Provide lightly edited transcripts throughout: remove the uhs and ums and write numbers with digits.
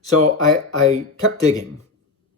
So I kept digging,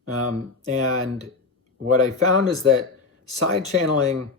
and what I found is that side channeling,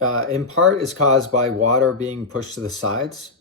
in part, is caused by water being pushed to the sides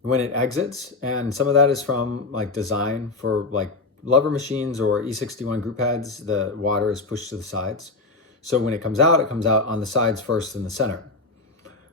when it exits, and some of that is from like design for like lever machines or E61 group heads. The water is pushed to the sides, so when it comes out on the sides first in the center.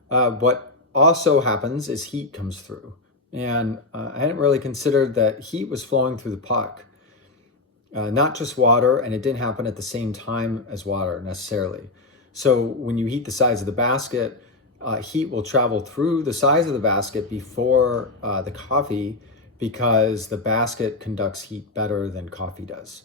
What also happens is heat comes through, and I hadn't really considered that heat was flowing through the puck, not just water, and it didn't happen at the same time as water necessarily. So when you heat the sides of the basket, heat will travel through the sides of the basket before the coffee, because the basket conducts heat better than coffee does.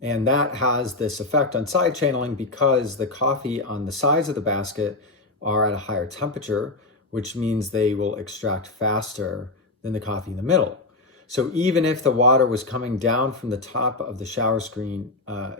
And that has this effect on side channeling because the coffee on the sides of the basket are at a higher temperature, which means they will extract faster than the coffee in the middle. So even if the water was coming down from the top of the shower screen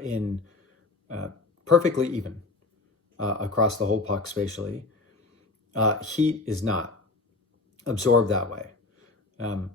in perfectly even across the whole puck spatially, heat is not absorbed that way.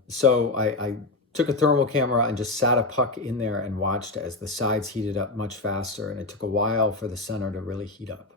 So I took a thermal camera and just sat a puck in there and watched as the sides heated up much faster, and it took a while for the center to really heat up.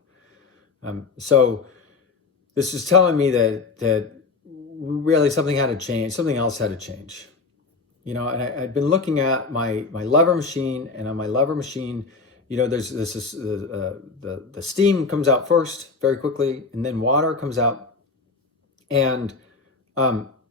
So this is telling me that really something had to change, something else had to change. And I'd been looking at my lever machine, and on my lever machine, there's the steam comes out first very quickly, and then water comes out. And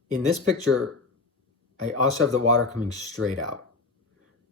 in this picture, I also have the water coming straight out,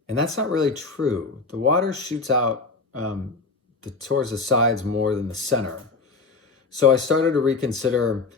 and that's not really true. The water shoots out towards the sides more than the center. So I started to reconsider,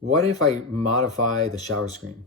what if I modify the shower screen?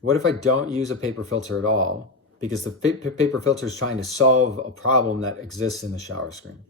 What if I don't use a paper filter at all? Because the paper filter is trying to solve a problem that exists in the shower screen.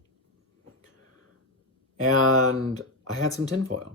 And I had some tinfoil.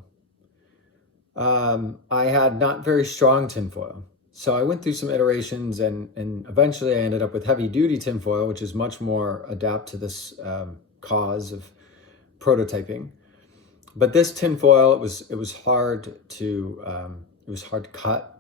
I had not very strong tinfoil. So I went through some iterations, and eventually I ended up with heavy duty tinfoil, which is much more adapt to this cause of prototyping. But this tinfoil, it was hard to cut.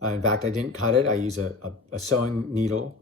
In fact, I didn't cut it. I use a sewing needle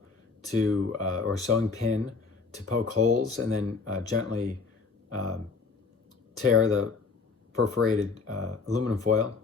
or a sewing pin to poke holes, and then gently tear the perforated aluminum foil.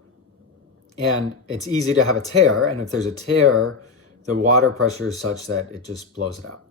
And it's easy to have a tear, and if there's a tear, the water pressure is such that it just blows it out.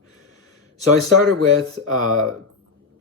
So I started with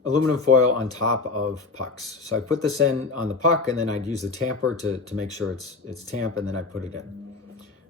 aluminum foil on top of pucks. So I put this in on the puck, and then I'd use the tamper to make sure it's tamp, and then I put it in.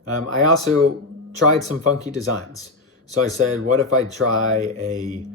I also tried some funky designs. So I said, what if I try a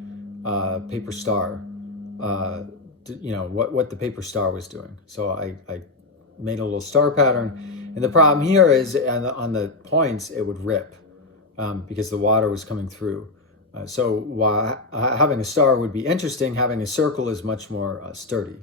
paper star? What the paper star was doing. So I made a little star pattern. And the problem here is on the points, it would rip because the water was coming through. So while having a star would be interesting, having a circle is much more sturdy.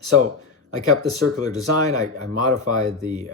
So I kept the circular design. I modified the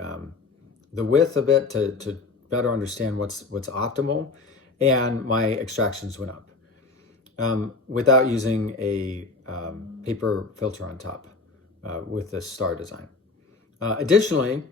width a bit to better understand what's optimal, and my extractions went up without using a paper filter on top with the star design. Additionally,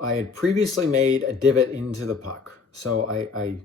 I had previously made a divot into the puck, so it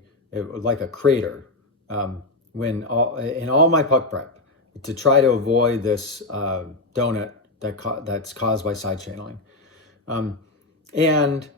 like a crater in all my puck prep to try to avoid this donut that's caused by side channeling, and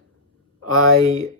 I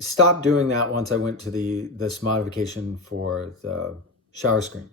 stopped doing that once I went to this modification for the shower screen.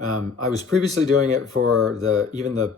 I was previously doing it for the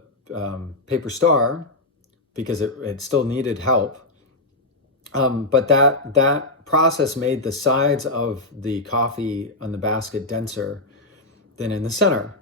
paper star because it still needed help. But that process made the sides of the coffee on the basket denser than in the center.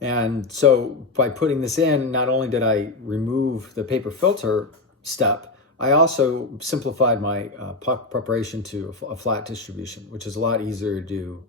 And so by putting this in, not only did I remove the paper filter step, I also simplified my puck preparation to a flat distribution, which is a lot easier to do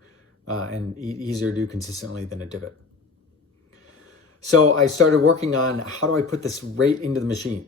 and easier to do consistently than a divot. So I started working on, how do I put this right into the machine?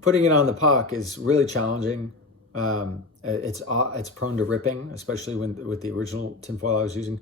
Putting it on the puck is really challenging. It's prone to ripping, especially with the original tinfoil I was using.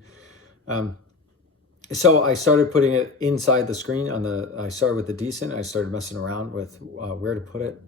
So I started putting it inside the screen I started with the decent. I started messing around with where to put it,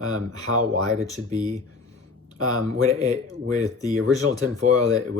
how wide it should be. With the original tin foil, that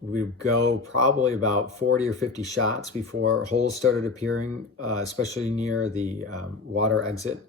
we would go probably about 40 or 50 shots before holes started appearing, especially near the water exit.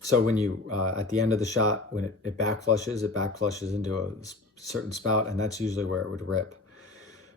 So when you, at the end of the shot, when it back flushes into a certain spout, and that's usually where it would rip.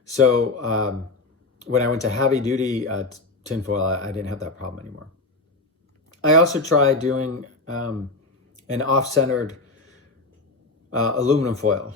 So when I went to heavy duty tinfoil, I didn't have that problem anymore. I also tried doing an off-centered aluminum foil.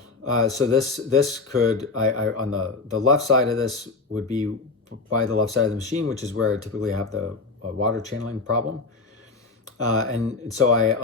So this could, on the left side of this would be by the left side of the machine, which is where I typically have the water channeling problem. And so I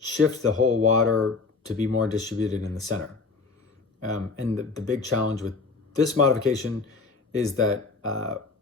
shift the whole water to be more distributed in the center. And the big challenge with this modification is that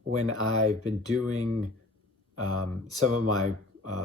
when I've been doing some of my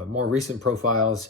more recent profiles,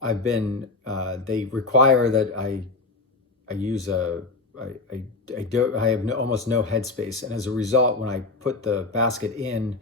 they require that I use I have almost no headspace, and as a result, when I put the basket in,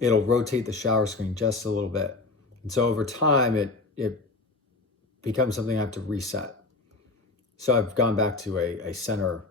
it'll rotate the shower screen just a little bit, and so over time it becomes something I have to reset. So I've gone back to a center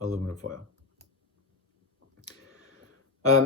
aluminum foil.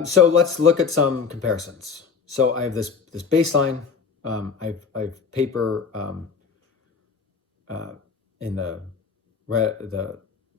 So let's look at some comparisons. So I have this baseline. I've paper in the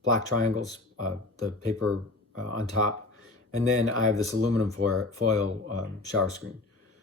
black triangles, the paper on top, and then I have this aluminum foil shower screen.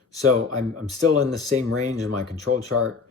So I'm still in the same range in my control chart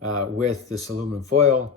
with this aluminum foil.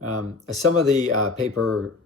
Some of the paper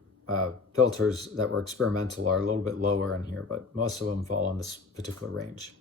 filters that were experimental are a little bit lower in here, but most of them fall in this particular range.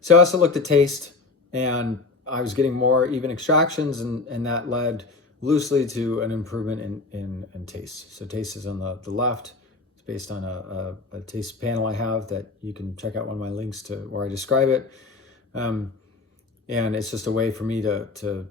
So I also looked at taste, and I was getting more even extractions, and that led loosely to an improvement in taste. So taste is on the left. It's based on a taste panel I have that you can check out one of my links to where I describe it. And it's just a way for me to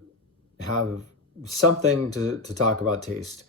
have something to talk about taste.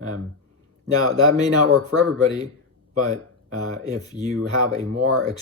Now, that may not work for everybody, but if you have a more evenly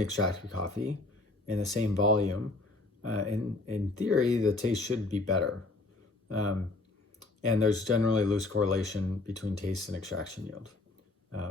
extracted coffee in the same volume, in theory, the taste should be better. And there's generally loose correlation between taste and extraction yield.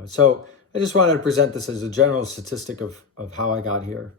So I just wanted to present this as a general statistic of how I got here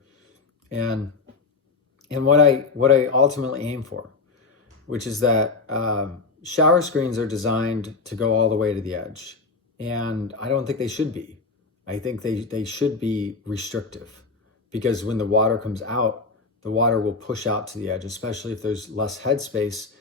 and what I ultimately aim for, which is that shower screens are designed to go all the way to the edge. And I don't think they should be. I think they should be restrictive, because when the water comes out, the water will push out to the edge, especially if there's less headspace.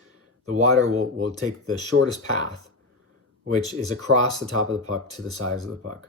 The water will take the shortest path, which is across the top of the puck to the sides of the puck.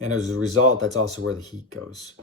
And as a result, that's also where the heat goes.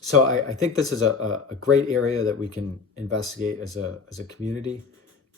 So I think this is a great area that we can investigate as a community,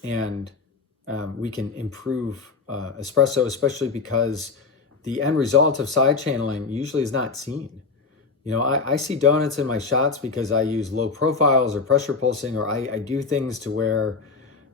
and we can improve espresso, especially because the end result of side channeling usually is not seen. You know, I see donuts in my shots because I use low profiles or pressure pulsing, or I do things to where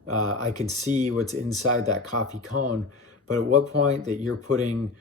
I can see what's inside that coffee cone. But at what point that you're putting,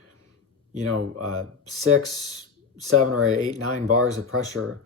6, 7, or 8, 9 bars of pressure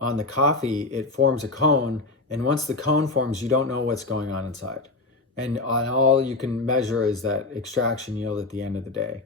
on the coffee, it forms a cone. And once the cone forms, you don't know what's going on inside. And all you can measure is that extraction yield at the end of the day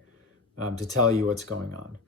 to tell you what's going on.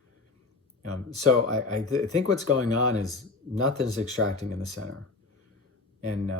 So I think what's going on is nothing's extracting in the center. And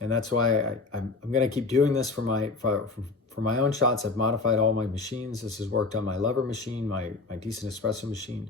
that's why I'm going to keep doing this for my own shots. I've modified all my machines. This has worked on my lever machine, my decent espresso machine.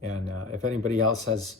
And if anybody else has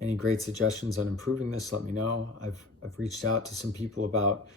any great suggestions on improving this, let me know. I've reached out to some people about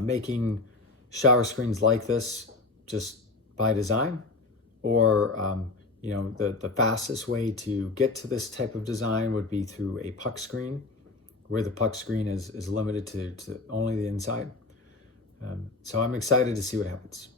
making shower screens like this just by design, or the fastest way to get to this type of design would be through a puck screen, where the puck screen is limited to only the inside. So I'm excited to see what happens.